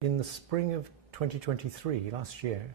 In the spring of 2023, last year,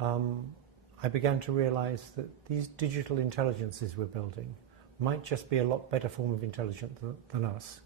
I began to realize that these digital intelligences we're building might just be a lot better form of intelligence than us.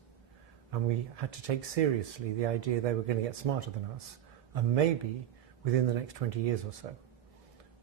And we had to take seriously the idea they were going to get smarter than us, and maybe within the next 20 years or so.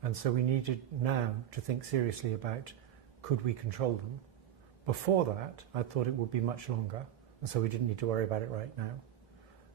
And so we needed now to think seriously about, could we control them? Before that, I thought it would be much longer, and so we didn't need to worry about it right now.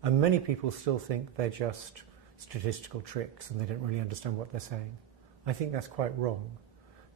And many people still think they're just statistical tricks and they don't really understand what they're saying. I think that's quite wrong.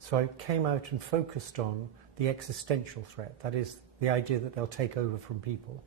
So I came out and focused on the existential threat, that is the idea that they'll take over from people,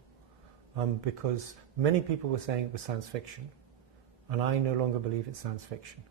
because many people were saying it was science fiction, and I no longer believe it's science fiction.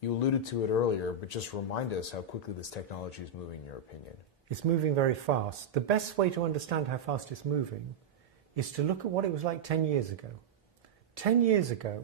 You alluded to it earlier, but just remind us how quickly this technology is moving, in your opinion. It's moving very fast. The best way to understand how fast it's moving is to look at what it was like 10 years ago. 10 years ago,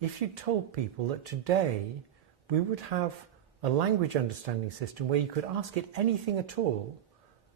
if you told people that today we would have a language understanding system where you could ask it anything at all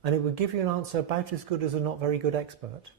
and it would give you an answer about as good as a not very good expert,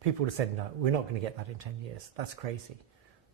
people would have said, no, we're not going to get that in 10 years. That's crazy.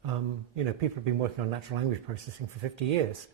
You know, people have been working on natural language processing for 50 years,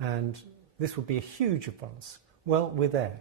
and this would be a huge advance. Well, we're there.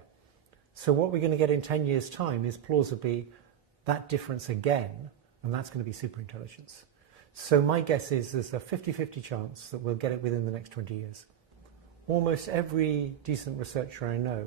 So what we're going to get in 10 years' time is plausibly that difference again, and that's going to be superintelligence. So my guess is there's a 50-50 chance that we'll get it within the next 20 years. Almost every decent researcher I know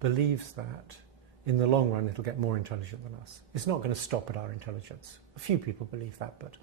believes that in the long run it'll get more intelligent than us. It's not going to stop at our intelligence. A few people believe that, but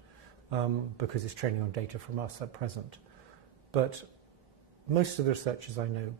because it's training on data from us at present. But most of the researchers I know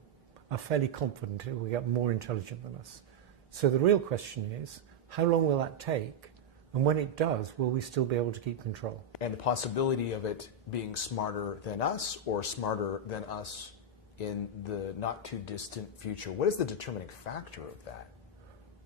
are fairly confident it will get more intelligent than us. So the real question is, how long will that take? And when it does, will we still be able to keep control? And the possibility of it being smarter than us or smarter than us in the not too distant future, what is the determining factor of that?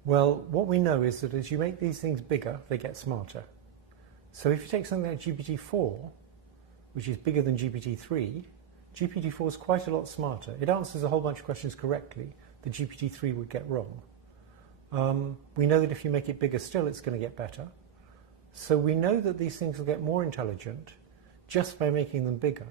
Well, what we know is that as you make these things bigger, they get smarter. So if you take something like GPT-4, which is bigger than GPT-3, GPT-4 is quite a lot smarter. It answers a whole bunch of questions correctly that GPT-3 would get wrong. We know that if you make it bigger still, it's going to get better. So we know that these things will get more intelligent just by making them bigger.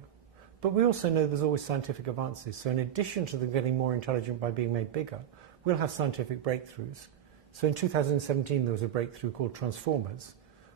But we also know there's always scientific advances. So in addition to them getting more intelligent by being made bigger, we'll have scientific breakthroughs. So in 2017, there was a breakthrough called transformers,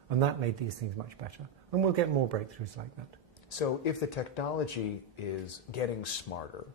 and that made these things much better. And we'll get more breakthroughs like that. So if the technology is getting smarter,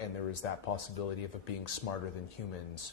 and there is that possibility of it being smarter than humans,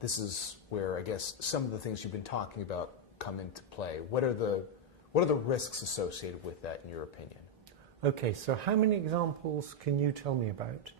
this is where I guess some of the things you've been talking about come into play. What are the risks associated with that, in your opinion? Okay, so how many examples can you tell me about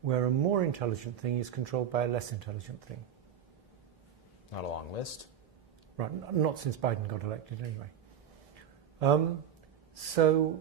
where a more intelligent thing is controlled by a less intelligent thing? Not a long list. Right, not since Biden got elected anyway. So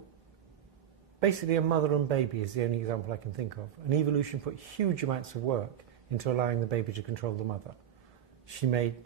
basically a mother and baby is the only example I can think of. And evolution put huge amounts of work into allowing the baby to control the mother.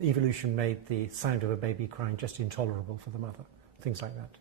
Evolution made the sound of a baby crying just intolerable for the mother, things like that.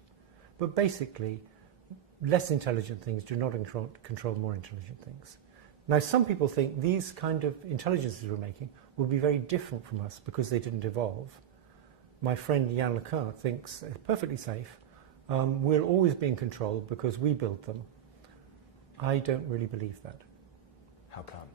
But basically, less intelligent things do not control more intelligent things. Now, some people think these kind of intelligences we're making will be very different from us because they didn't evolve. My friend Yann LeCun thinks it's perfectly safe. We'll always be in control because we built them. I don't really believe that. How come?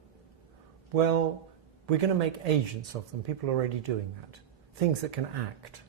Well, we're going to make agents of them. People are already doing that. Things that can act.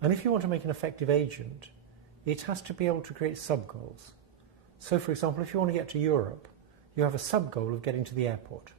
And if you want to make an effective agent, it has to be able to create sub-goals. So, for example, if you want to get to Europe, you have a sub-goal of getting to the airport.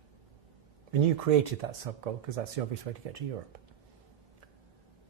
And you created that sub-goal because that's the obvious way to get to Europe.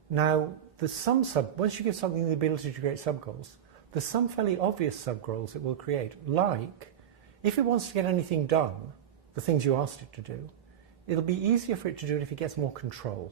Now, there's some once you give something the ability to create sub-goals, there's some fairly obvious sub-goals it will create, like if it wants to get anything done, the things you asked it to do, it'll be easier for it to do it if it gets more control.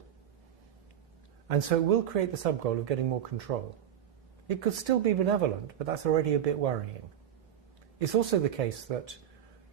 And so it will create the sub-goal of getting more control. It could still be benevolent, but that's already a bit worrying. It's also the case that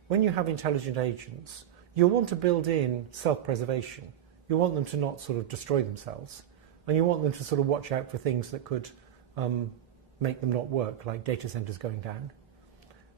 when you have intelligent agents, you'll want to build in self-preservation. You want them to not sort of destroy themselves. And you want them to sort of watch out for things that could make them not work, like data centers going down.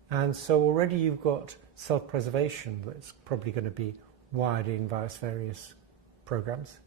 And so already you've got self-preservation that's probably going to be wired in various programs.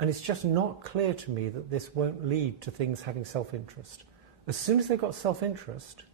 And it's just not clear to me that this won't lead to things having self-interest. As soon as they've got self-interest,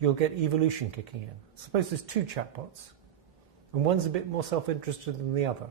you'll get evolution kicking in. Suppose there's two chatbots, and one's a bit more self-interested than the other.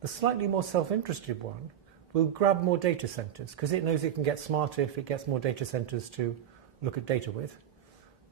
The slightly more self-interested one will grab more data centers because it knows it can get smarter if it gets more data centers to look at data with.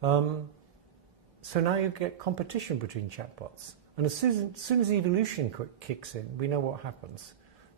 So now you get competition between chatbots. And as soon as evolution kicks in, we know what happens.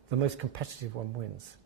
The most competitive one wins.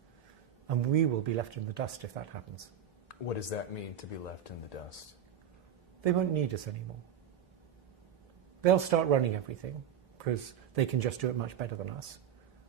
And we will be left in the dust if that happens. What does that mean, to be left in the dust? They won't need us anymore. They'll start running everything because they can just do it much better than us.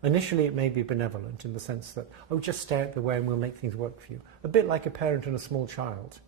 Initially, it may be benevolent in the sense that, oh, just stay out the way and we'll make things work for you. A bit like a parent and a small child.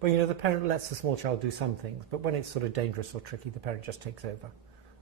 But, the parent lets the small child do some things, but when it's sort of dangerous or tricky, the parent just takes over.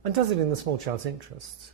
And does it in the small child's interests.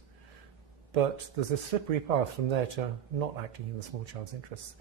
But there's a slippery path from there to not acting in the small child's interests.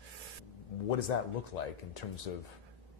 What does that look like in terms of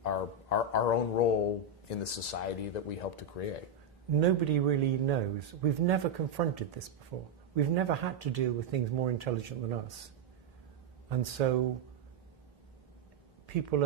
our own role in the society that we help to create? Nobody really knows. We've never confronted this before. We've never had to deal with things more intelligent than us. And so people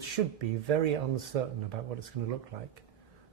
should be very uncertain about what it's going to look like.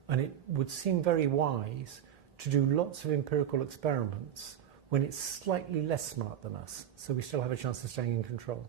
And it would seem very wise to do lots of empirical experiments when it's slightly less smart than us, so we still have a chance of staying in control.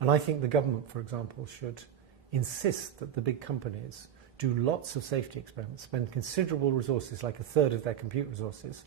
And I think the government, for example, should insist that the big companies do lots of safety experiments, spend considerable resources, like a third of their compute resources,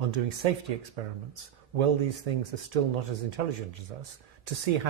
on doing safety experiments while these things are still not as intelligent as us, to see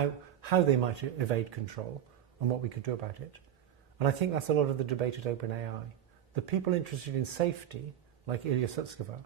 how they might evade control and what we could do about it. And I think that's a lot of the debate at OpenAI. The people interested in safety, like Ilya Sutskever,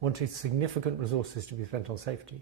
wanted significant resources to be spent on safety.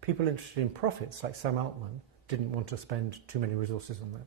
People interested in profits, like Sam Altman, didn't want to spend too many resources on that.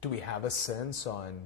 Do we have a sense on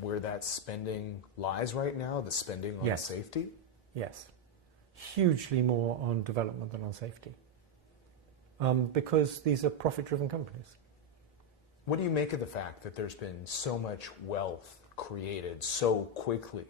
where that spending lies right now, the spending on safety? Yes. Hugely more on development than on safety. Because these are profit-driven companies. What do you make of the fact that there's been so much wealth created so quickly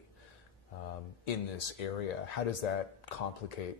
in this area? How does that complicate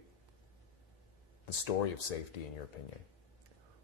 the story of safety, in your opinion?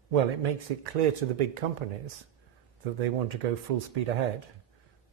Well, it makes it clear to the big companies that they want to go full speed ahead.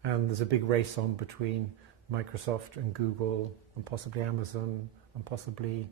And there's a big race on between Microsoft and Google and possibly Amazon and possibly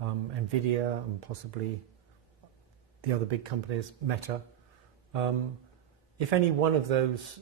Nvidia and possibly the other big companies, Meta. If any one of those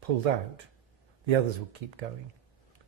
pulled out, the others would keep going.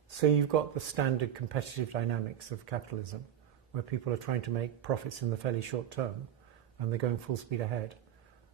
So you've got the standard competitive dynamics of capitalism, where people are trying to make profits in the fairly short term, and they're going full speed ahead.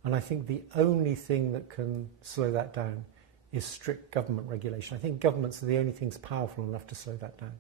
And I think the only thing that can slow that down is strict government regulation. I think governments are the only things powerful enough to slow that down.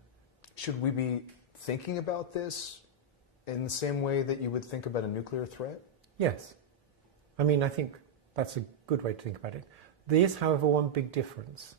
Should we be thinking about this in the same way that you would think about a nuclear threat? Yes. I mean, I think that's a good way to think about it. There is, however, one big difference,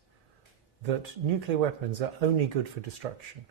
that nuclear weapons are only good for destruction.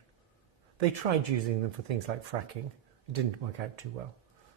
They tried using them for things like fracking. It didn't work out too well.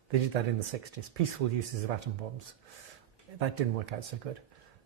They did that in the 60s, peaceful uses of atom bombs. That didn't work out so good.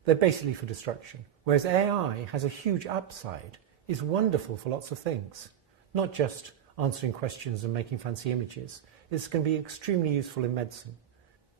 They're basically for destruction. Whereas AI has a huge upside, is wonderful for lots of things, not just answering questions and making fancy images. It's going to be extremely useful in medicine.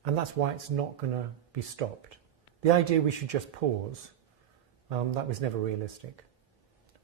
And that's why it's not going to be stopped. The idea we should just pause, that was never realistic.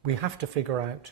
We have to figure out,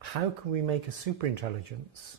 how can we make a superintelligence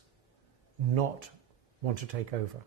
not want to take over?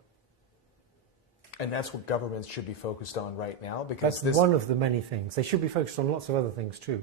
And that's what governments should be focused on right now? Because that's one of the many things. They should be focused on lots of other things too,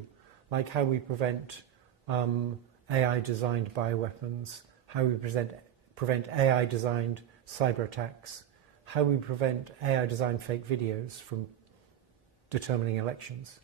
like how we prevent AI-designed bioweapons, how we prevent AI-designed cyber attacks, how we prevent AI-designed fake videos from determining elections.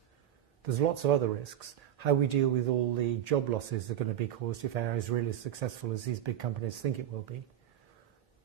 There's lots of other risks. How we deal with all the job losses that are going to be caused if AI is really as successful as these big companies think it will be.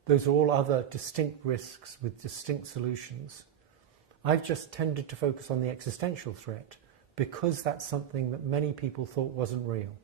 Those are all other distinct risks with distinct solutions. I've just tended to focus on the existential threat because that's something that many people thought wasn't real.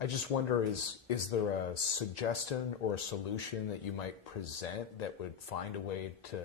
I just wonder, is there a suggestion or a solution that you might present that would find a way to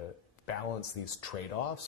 balance these trade-offs?